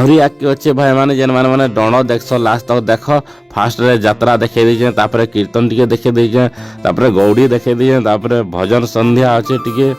आहरी आगे अच्छे भाई मैंने जेन मैंने डण देख लास्ट तक देख फास्ट रे यात्रा देखे दीजे तापर कीर्तन टिके देखे दीजे तापर गौड़ी देखे दीजे तापर भजन संध्या अच्छे टिके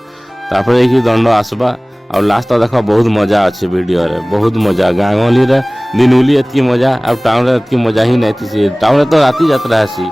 तापर एक दंड आसबा और लास्ट तक देख बहुत मजा अच्छे वीडियो रे बहुत मजा गाँ गहली रे दिन उली एतकी मजा और टाउन रे एतकी मजा ही नहीं थी टाउन रे तो राती यात्रा आसी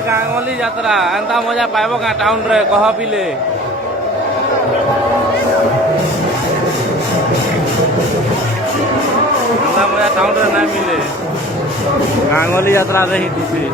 गाँ गली यात्रा एंता मजा पाइब क्या टाउन रे कह पिले एंता मजा टाउन रे ना मिले गाँ गली यात्रा रे ही खुशी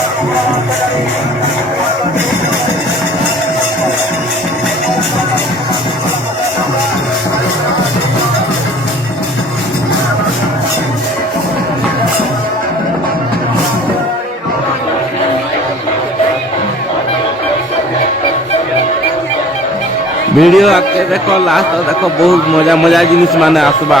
वीडियो आके देखो लास्ट देखो बहुत मजा मजा जिनिस माने आसबा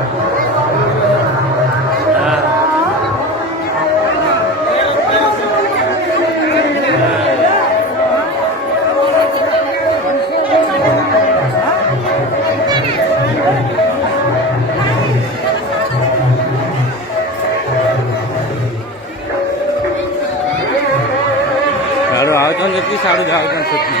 ଯେତିକି ସାଡ଼ୁ ଯାଉଛନ୍ତି ସେତିକି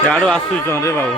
ସିଆଡ଼ୁ ଆସୁଛନ୍ ରେ ବାବୁ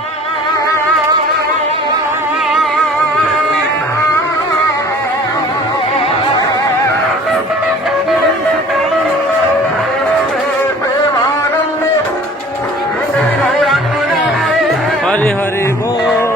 हरि हरि बोल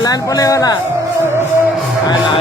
लाइन पले वाला आला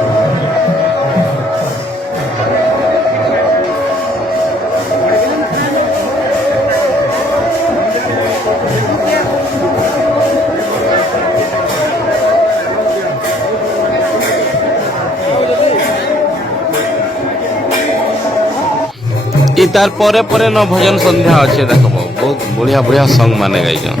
ଇ ତାର ପରେ ପରେ ନ ଭଜନ ସନ୍ଧ୍ୟା ଅଛେ ଦେଖବ ବହୁତ ବଢିଆ ବଢିଆ ସଙ୍ଗ ମାନେ ଗାଇଛନ୍।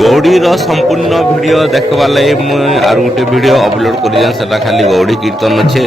ଗୌଡୀର ସମ୍ପୂର୍ଣ୍ଣ ଭିଡ଼ିଓ ଦେଖବାର୍ ଲାଗି ମୁଇଁ ଆରୁ ଗୋଟେ ଭିଡ଼ିଓ ଅପଲୋଡ଼ କରିଛେଁ, ସେଟା ଖାଲି ଗୌଡୀ କୀର୍ତ୍ତନ ଅଛେ।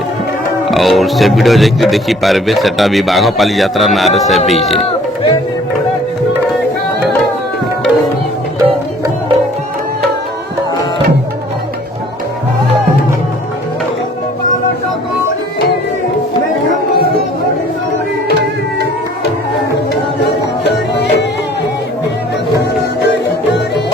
ଆଉ ସେ ଭିଡ଼ିଓ ଯାଇକି ଦେଖିପାରିବେ, ସେଟା ବି ବାଘପାଲି ଯାତ୍ରା ନାଁରେ ସେ ହେଇଛେ।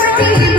Rocky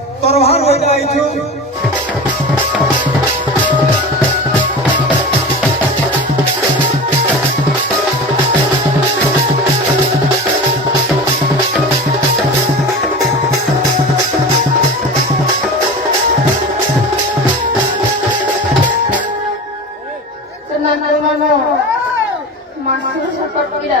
কবিরা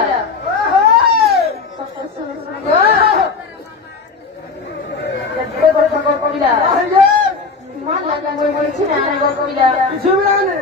কবিরা মান লাগা বলছি না কবিরা কিছু জানে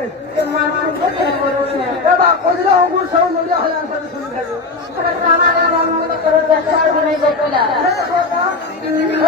মান শুনতে বলছে বাবা কদিরা অঙ্কুর সব নড়িয়া হলে আনসার শুনে থাকে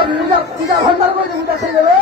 পূজা পূজা ভান্ডার করে পূজা সেই যাবে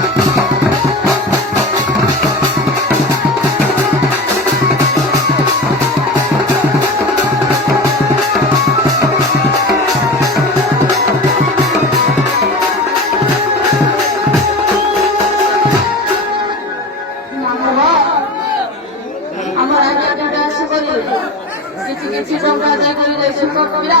କିଛି କିଛି ଟଙ୍କା ଆଦାୟ କରିଲେ ସୁଖ କବିରା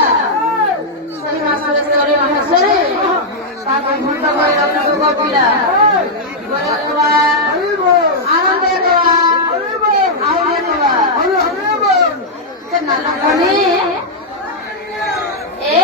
ସେଇ ମାସରେ ସରେ ମାସରେ ତାକୁ ଭୁଲ କରି ରଖିବୁ କବିରା ଆନନ୍ଦ ଦେବା ଆଉ ଦେବା ସେ ନାଲକଣି ଏ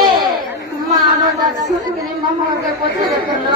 ମାନଟା ଶୁଣିକିରି ମମକେ ପଛରେ କଲ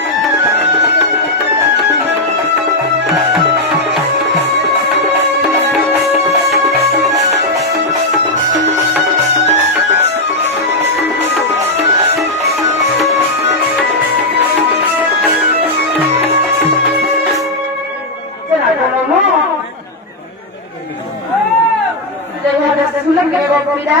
ପିଲା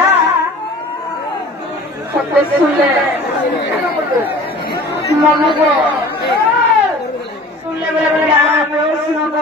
ସତେ ଶୁଣିଲେ ମନକୁ ଶୁଣିଲେ ବେଳେ ବେଳେ ଶୁଣକ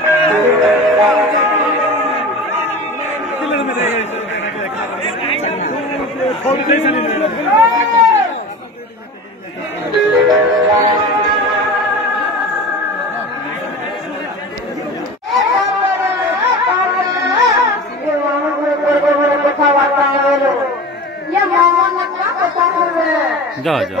যাও যাও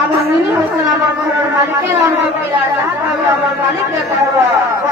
আমার মিনি হোসেন আমার ঘরের মালিকের আমার পিলা আমার মালিককে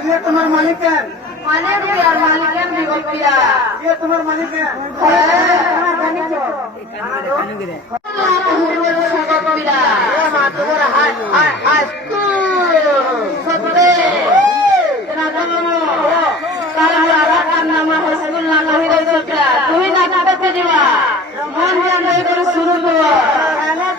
ये तुम्हारे मालिक है मालिक यार मालिक भी पिला ये तुम्हारे मालिक है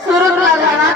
शुरू लगाना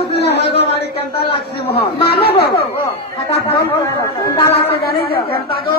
सुतले होगो मारी केंता लागसी मोहन माने गो हटा फोन डाला से जाने जो केंता गो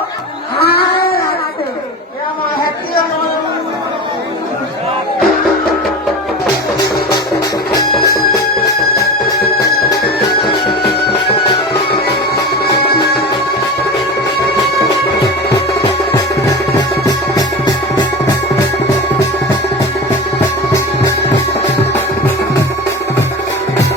हाय लागते या मा हेती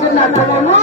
सुना तो ना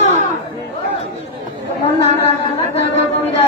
मन्ना ना जागो पूजा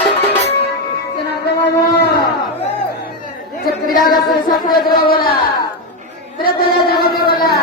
सुना तो बाबू जब पूजा का सब जो बोला तेरे तेरे जगह पे बोला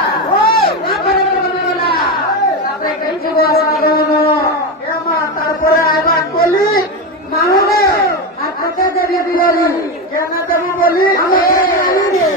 ना पड़े जगह पे बोला आपने कहीं जगह आवाज़ या मा तारपरे आवाज बोली मांगोगे আর কত দেবী বিগলি কেন দেব বলি আমি জানি রে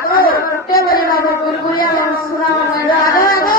আগে কত বলি বাবা বুলবুলিয়া সুনা না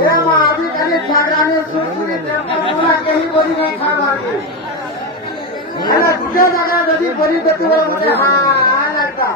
या मा अभी खाली झगड़ा में सुसुरी टेम्पल पूरा कहीं बोली नहीं खावागी है ना दूसरे जगह यदि बोली तो तू मुझे हाँ लगता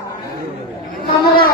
মামুলো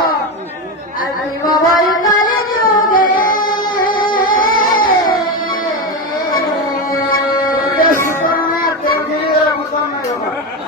আমি বাবা কালে যোগে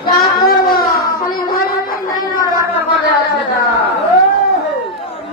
কাকড়ো খালি ঘরে নাই না বাবা করে আছে না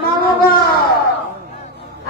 মামুলো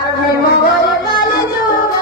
আমি বাবা কালে যোগে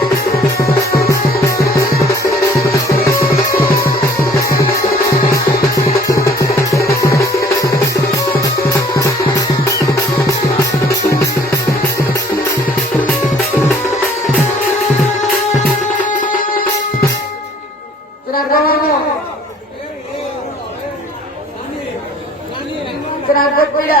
Kenapa kuya?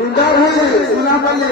ସୁନ୍ଦର ହୋଇ ସୁନାପାଲି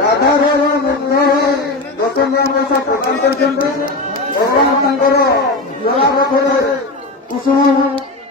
ରାଧାଦେବ ମୁଗ୍ଧ ହୋଇ ଦଶମ ବର୍ଷ ପ୍ରଦାନ କରିଛନ୍ତି। ଭଗବାନ ତାଙ୍କର ଜଳାପଥରେ କୁସୁମ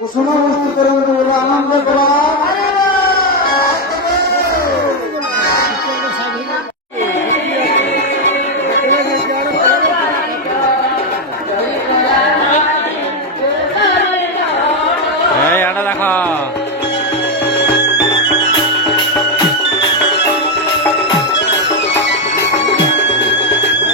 ବସ୍ତୁ କରନ୍ତୁ ବୋଲି ଆନନ୍ଦ କରା।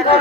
ଦେଖ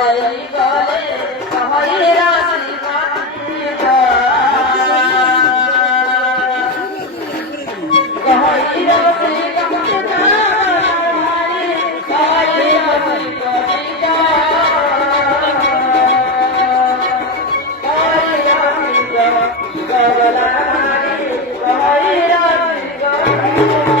Thank you.